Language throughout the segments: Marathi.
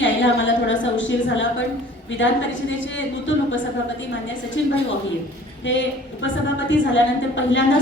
यायला आम्हाला थोडासा उशीर झाला, पण विधान परिषदेचे नूतन उपसभापती मान्य सचिनभाई वाघे हे उपसभापती झाल्यानंतर पहिल्यांदा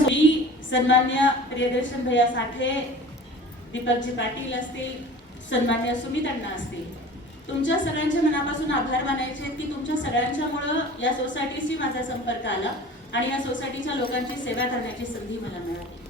सन्मान्य प्रियदर्शन भैया साठे, दीपकजी पाटील असतील, सन्मान्य सुमित अण्णा असतील, तुमच्या सगळ्यांच्या मनापासून आभार मानायचे की तुमच्या सगळ्यांच्यामुळं या सोसायटीशी माझा संपर्क आला आणि या सोसायटीच्या लोकांची सेवा करण्याची संधी मला मिळाली.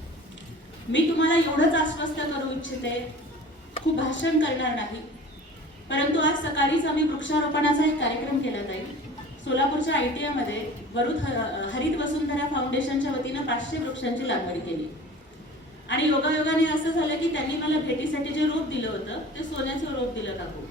मी तुम्हाला एवढंच आश्वस्त करू इच्छिते, खूप भाषण करणार नाही, परंतु आज सकाळीच आम्ही वृक्षारोपणाचा एक कार्यक्रम केला जाईल. सोलापूरच्या ITI मध्ये वरुड हरित वसुंधरा फाउंडेशनच्या वतीनं 500 वृक्षांची लागवड केली आणि योगायोगाने असं झालं की त्यांनी मला भेटीसाठी जे रोप दिलं होतं ते सोन्याचं रोप दिलं काकू,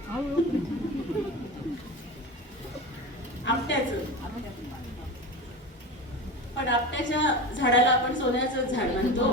आपट्याचं. पण आपट्याच्या झाडाला आपण सोन्याचं झाड म्हणतो.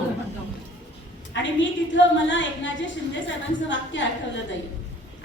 आणि मी तिथं मला एकनाथजी शिंदे साहेबांचं वाक्य आठवलं जाईल.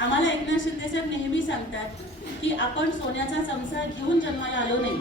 आम्हाला एकनाथ शिंदे साहेब नेहमी सांगतात की आपण सोन्याचा चमचा घेऊन जन्माला आलो नाही,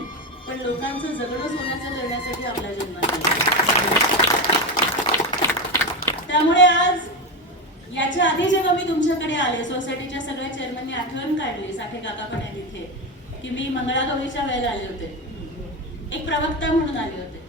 पण लोकांचं जगणं सोन्याचं करण्यासाठी आपला जन्म आला. त्यामुळे आज याच्या आधी जेव्हा मी तुमच्याकडे आले, सोसायटीच्या सगळ्या चेअरमननी आठवण काढली, साठे काका पण आहे तिथे, की मी मंगळागौरीच्या वेळेला आले होते, एक प्रवक्ता म्हणून आले होते.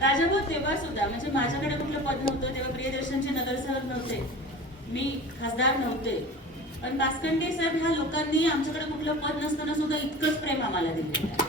राजाभाऊ तेव्हा सुद्धा म्हणजे माझ्याकडे कुठलं पद नव्हतं, तेव्हा प्रियदर्शनचे नगरसेवक नव्हते, मी खासदार नव्हते, पण बासकंडे साहेब ह्या लोकांनी आमच्याकडे कुठलं पद नसताना सुद्धा इतकंच प्रेम आम्हाला दिलं.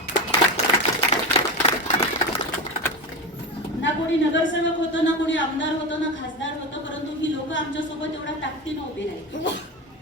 ना कोणी नगरसेवक होतं, ना कोणी आमदार होतं, ना खासदार होतं, परंतु ही लोक आमच्या सोबत एवढ्या ताकदीने उभी राहिली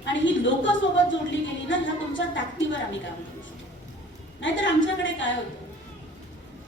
आणि ही लोक सोबत जोडली गेली ना, ह्या तुमच्या ताकदीवर आम्ही काम करू शकतो. नाहीतर आमच्याकडे काय होतं,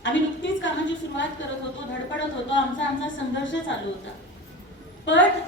आम्ही नुकतीच कामाची सुरुवात करत होतो, धडपडत होतो, आमचा संघर्ष चालू होता. पण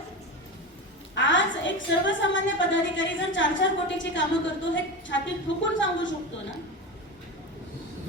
आज एक सर्वसामान्य पदाधिकारी जर 4-4 कोटीची कामं करतो, हे छाती ठोकून सांगू शकतो ना,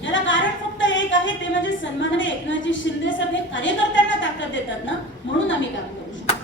याला कारण फक्त एक आहे, ते म्हणजे सन्माननीय एकनाथजी शिंदे साहेब हे कार्यकर्त्यांना ताकद देतात ना, म्हणून आम्ही काम करू शकतो.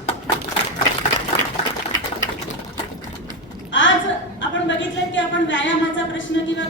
आज आपण बघितलं की आपण व्यायामाचा प्रश्न किंवा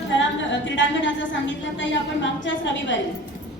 क्रीडांगणाचा सांगितलं, तरी आपण मागच्याच रविवारी,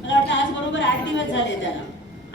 मला वाटतं आज बरोबर 8 दिवस झाले त्याला,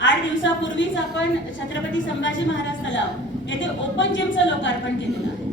8 दिवसापूर्वीच आपण छत्रपती संभाजी महाराज तलाव येथे ओपन जिमचं लोकार्पण केलेलं आहे.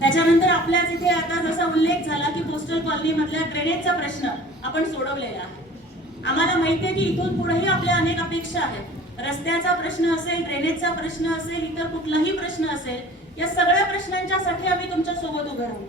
त्याच्यानंतर आपल्याच इथे आता जसा उल्लेख झाला की पोस्टल कॉलनी मधल्या ड्रेनेजचा प्रश्न आपण सोडवलेला आहे. आम्हाला माहिती आहे की इथून पुढेही आपल्या अनेक अपेक्षा आहेत. रस्त्याचा प्रश्न असेल, ड्रेनेजचा प्रश्न असेल, इतर कुठलाही प्रश्न असेल, या सगळ्या प्रश्नांच्यासाठी आम्ही तुमच्या सोबत उभे राहू.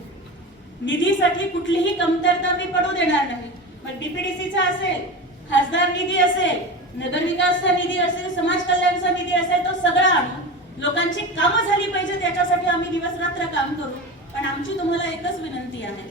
निधीसाठी कुठलीही कमतरता मी पडू देणार नाही. मग DPDCचा असेल, खासदार निधी असेल, नगरविकासचा निधी असेल, समाज कल्याणचा निधी असेल, तो सगळा आणू. लोकांची कामं झाली पाहिजे त्याच्यासाठी आम्ही दिवस रात्र काम करू. पण आमची तुम्हाला एकच विनंती आहे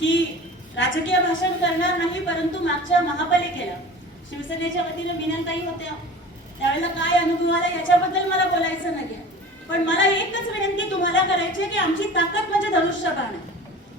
की राजकीय भाषण करणार नाही, परंतु मागच्या महापालिकेला शिवसेनेच्या वतीने मीनाताई होत्या, त्यावेळेला काय अनुभव आला याच्याबद्दल मला बोलायचं नाही, पण मला एकच विनंती तुम्हाला करायची आहे की आमची ताकद म्हणजे धनुष्यबाण आहे,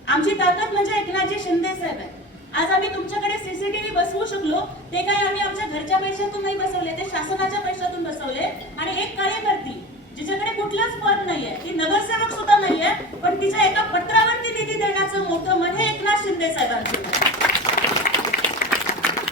आमची ताकद म्हणजे एकनाथजी शिंदे साहेब आहे. आज आम्ही तुमच्याकडे CCTV बसवू शकलो, ते काही आम्ही आमच्या घरच्या पैशातून नाही बसवले, ते शासनाच्या पैशातून बसवले. आणि एक कार्यकर्ती जिच्याकडे कुठलंच पद नाहीये, ती नगरसेवक सुद्धा नाहीये, पण तिच्या एका पत्रावरती निधी देण्याचं मोठं मन हे एकनाथ शिंदे साहेबांचं.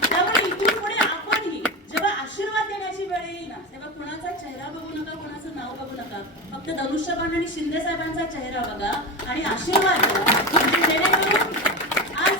त्यामुळे इथून पुढे आपणही जेव्हा आशीर्वाद देण्याची वेळ येईल ना, तेव्हा कुणाचा चेहरा बघू नका, कुणाचं नाव बघू नका, फक्त धनुष्यबाण आणि शिंदे साहेबांचा चेहरा बघा आणि आशीर्वाद द्या. जेणेकरून आज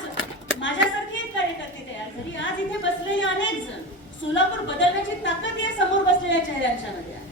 माझ्यासारखी एक कार्यकर्ती तयार झाली. आज इथे बसलेले अनेक जण, सोलापूर बदलण्याची ताकद या समोर बसलेल्या चेहऱ्यांच्या मध्ये आहे.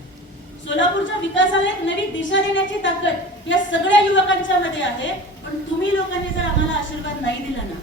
सोलापूरच्या विकासाला एक नवी दिशा देण्याची ताकद या सगळ्या युवकांच्या मध्ये आहे. पण तुम्ही लोकांनी जर आम्हाला आशीर्वाद नाही दिला ना,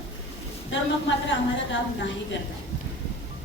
तर मग मात्र आम्हाला काम नाही करता.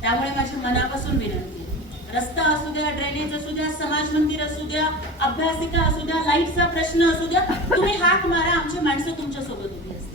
त्यामुळे माझी मनापासून विनंती आहे, रस्ता असू द्या, ड्रेनेज असू द्या, समाज मंदिर असू द्या, अभ्यासिका असू द्या, लाईटचा प्रश्न असू द्या, तुम्ही हाक मारा, आमची माणसं तुमच्या सोबत उभी असतील.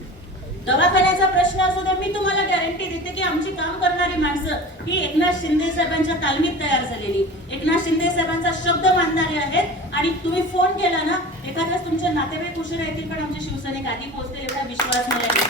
दवाखान्याचा प्रश्न असू द्या, मी तुम्हाला गॅरंटी देते की आमची काम करणारी माणसं ही एकनाथ शिंदे साहेबांच्या तालमीत तयार झालेली, एकनाथ शिंदे साहेबांचा शब्द मानणारे आहेत. आणि तुम्ही फोन केला ना, एखाद्याच तुमचे नातेवाईक उशिरा येतील, पण आमचे शिवसैनिक आधी पोहोचतील एवढा विश्वास मला आहे.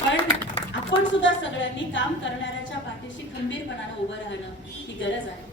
पण आपण सुद्धा सगळ्यांनी काम करणाऱ्याच्या पाठीशी खंबीरपणाने उभं राहणं ही गरज आहे.